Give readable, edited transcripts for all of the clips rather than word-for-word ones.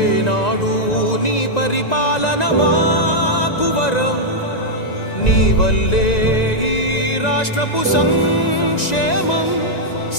ఏనాడు నీ పరిపాలన మాకు వరం, నీ వల్లే ఈ రాష్ట్రపు సంక్షేమం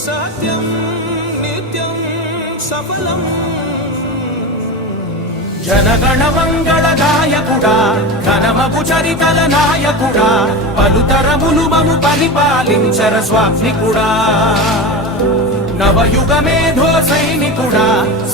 సత్యం నిత్యం సఫలం. జనగణ మంగళ గాయకుడా, ఘనమగు చరితల నాయకుడా, పలుతరములు మము పరిపాలించర స్వామికుడా. నవయుగ మేధో సైనికుడా,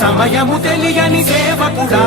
సమయము తెలియని సేవకుడా,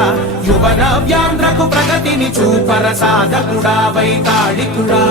యువ నవ్యాంధ్రకు ప్రగతిని చూపర సాధకుడా, వైతాళికుడా.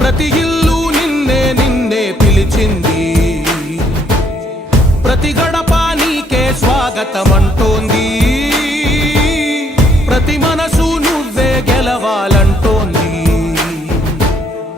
ప్రతి ఇల్లు నిన్నే నిన్నే పిలిచింది, ప్రతి గడప నీకే స్వాగతమంటోంది, ప్రతి మనసు నువ్వే గెలవాలంటోంది.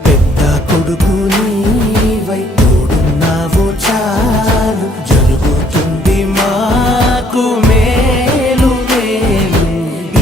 పెద్ద కొడుకు నీవై తోడున్నావు చాలు, జరుగుతుంది మాకు మేలు మేలు.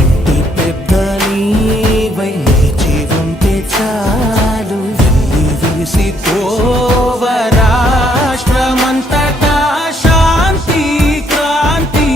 ఇంటి పెద్ద నీవై నిలిచి ఉంటే చాలు, వెళ్ళి విరిసి పోవ రాష్ట్రమంతటా శాంతి క్రాంతి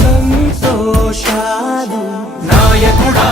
సంతోషాలు. నాయకుడా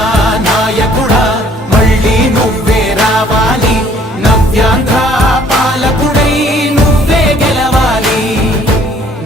నాయకుడా మళ్ళీ నువ్వే రావాలి, నవ్యాంధ్ర పాలకుడై నువ్వే గెలవాలి.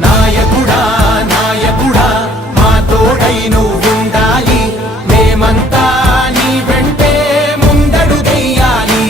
నాయకుడా నాయకుడా మా తోడై నువ్వుండాలి, మేమంతా నీ వెంటే ముందడుగెయ్యాలి.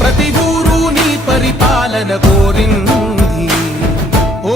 ప్రతి ఊరు నీ పరిపాలన కోరింది, ఓ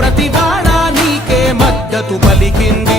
ప్రతివాడ నీకే మద్దతు పలికింది.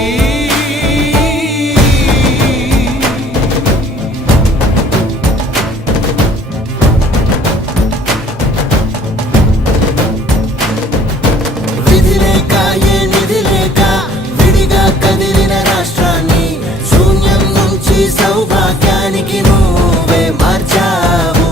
సౌభాగ్యానికి నువ్వే మార్చావు.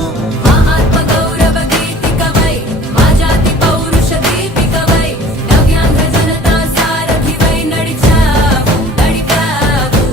ఆత్మ గౌరవ గీతికవై, మా జాతి పౌరుష దీపికవై, నవ్యాంధ్ర జనతా సారథివై నడిచావు నడిపావు.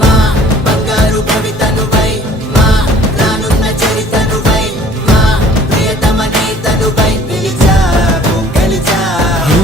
మా బంగారు భవితనువై, మా రానున్న చరితనువై, మా ప్రియతమ నేతనువై పిలిచావు గెలిచావు.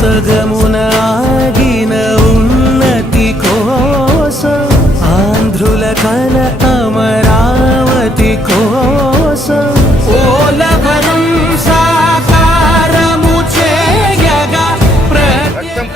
సగమున ఆగిన ఉన్నతి కోసం, ఆంధ్రుల కల అమరావతి కోసం, ఓలవరం సాకారము చేయగా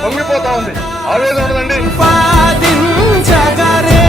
పొంగిపోతా ఉంది, ఆవేదన ఉందండి. పాదించగరే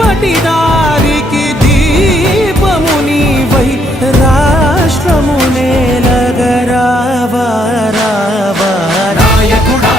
పటి దారికి దీపము నీవై, రాష్ట్రము నేలగరావా రావా. నాయకుడా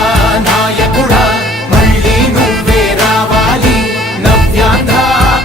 నాయకుడా మళ్ళీ నువ్వే రావాలి, నవ్యాంధ్ర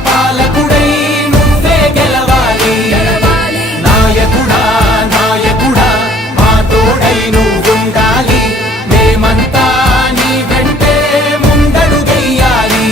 పాలకుడై నువ్వే గెలవాలి. నాయకుడా నాయకుడా మా తోడై నువ్వుండాలి, మేమంతా నీ వెంటే ముందడుగెయ్యాలి.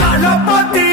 దళపతి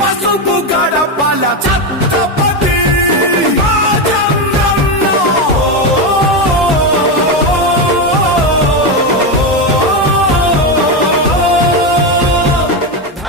పసుపు గడపల ఛత్రపతి రాజంగంలో.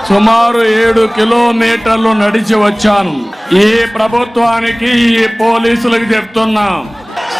సుమారు 7 కిలోమీటర్లు నడిచి వచ్చాను. ఈ ప్రభుత్వానికి ఈ పోలీసులకు చెప్తున్నాం,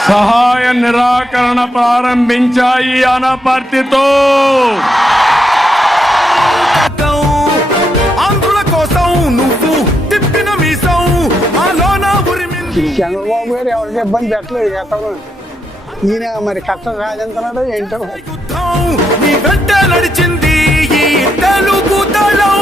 సహాయ నిరాకరణ ప్రారంభించాయి అనపర్తితో. ఆంధ్రుల కోసం నువ్వు తిప్పిన మీసం మాలోన ఉరిమింది. చంద్రబాబు గారు ఎవరికి ఇబ్బంది పెట్టలేదు గతంలో, ఈయన మరి కష్టం సాధించినాడో ఏంటో. యుద్ధం నీ వెంట నడిచింది ఈ తెలుగు దళం.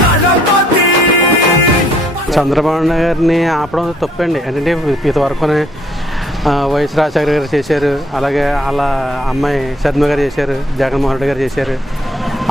దళపతి చంద్రబాబు నాయుడు గారిని ఆపడం తప్పండి. ఎందుకంటే ఇంతవరకు వైఎస్ రాజశేఖర గారు చేశారు, అలాగే అలా అమ్మాయి శర్మ గారు చేశారు, జగన్మోహన్ రెడ్డి గారు చేశారు.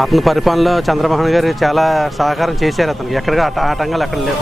అతని పరిపాలనలో చంద్రబాబు నాయుడు గారు చాలా సహకారం చేశారు. అతనికి ఎక్కడ ఆటంకాలు ఎక్కడ లేవు.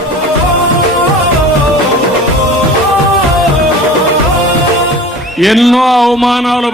ఎన్నో అవమానాలు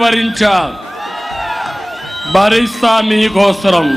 భరిస్తా మీకోసరం.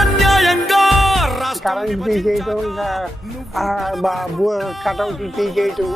అన్యాయంగా కరెంట్ తీసేయటం కటౌట్ తీసేయటం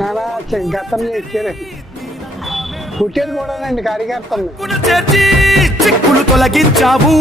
నానా గతం చేశారు. పుట్టేది కూడానండి కార్యకర్తలు. చేర్చి చిక్కులు తొలగించావు.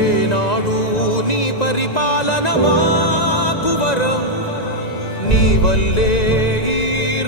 ఏనాడు నీ పరిపాలన మాకు వరం, నీ వల్లే ఈ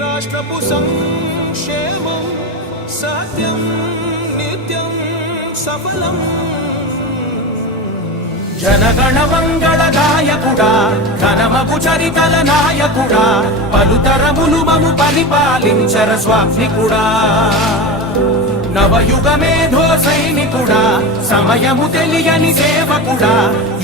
రాష్ట్రపు సంక్షేమం సత్యం నిత్యం సఫలం. జనగణ మంగళ గాయకుడా, ఘనమగు చరితల నాయకుడా, పలుతరములు మము పరిపాలించర స్వామికుడా. నవయుగ మేధో సైనికుడా, సమయము తెలియని సేవకుడా,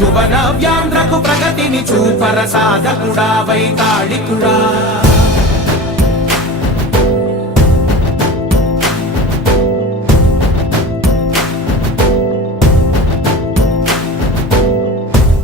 యువ నవ్యాంధ్రకు ప్రగతిని చూపర సాధకుడా, వైతాళికుడా.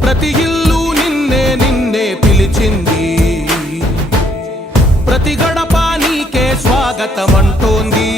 ప్రతి ఇల్లు నిన్నే నిన్నే పిలిచింది, ప్రతి గడప నీకే స్వాగతమంటోంది,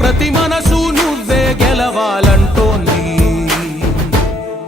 ప్రతి మనసు నువ్వే గెలవాలంటోంది.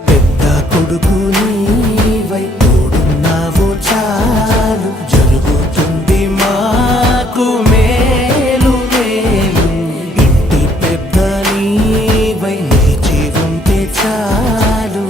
పెద్ద కొడుకు నీవై తోడున్నావు చాలు, జరుగుతుంది మాకు మేలు మేలు. ఇంటి పెద్ద నీవై నిలిచి ఉంటే చాలు,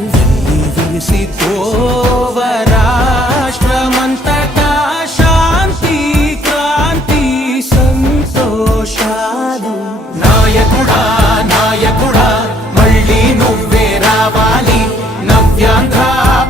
విరిసి పోవ రాష్ట్రమంతటా శాంతి క్రాంతి సంతోషాలు. నాయకుడా నాయకుడా మళ్ళీ నువ్వే రావాలి, నవ్యాంధ్ర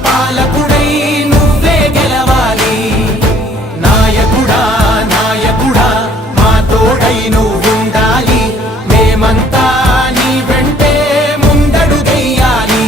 పాలకుడై నువ్వే గెలవాలి. నాయకుడా నాయకుడా మా తోడై నువ్వుండాలి, మేమంతా నీ వెంటే ముందడుగెయ్యాలి.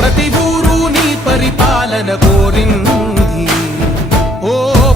ప్రతి ఊరు నీ పరిపాలన కోరింది, ఓ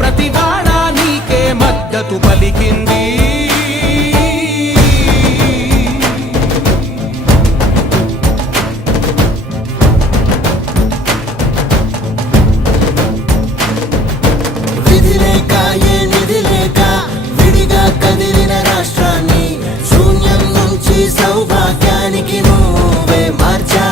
ప్రతి వాడ నీకే మద్దతు పలికింది.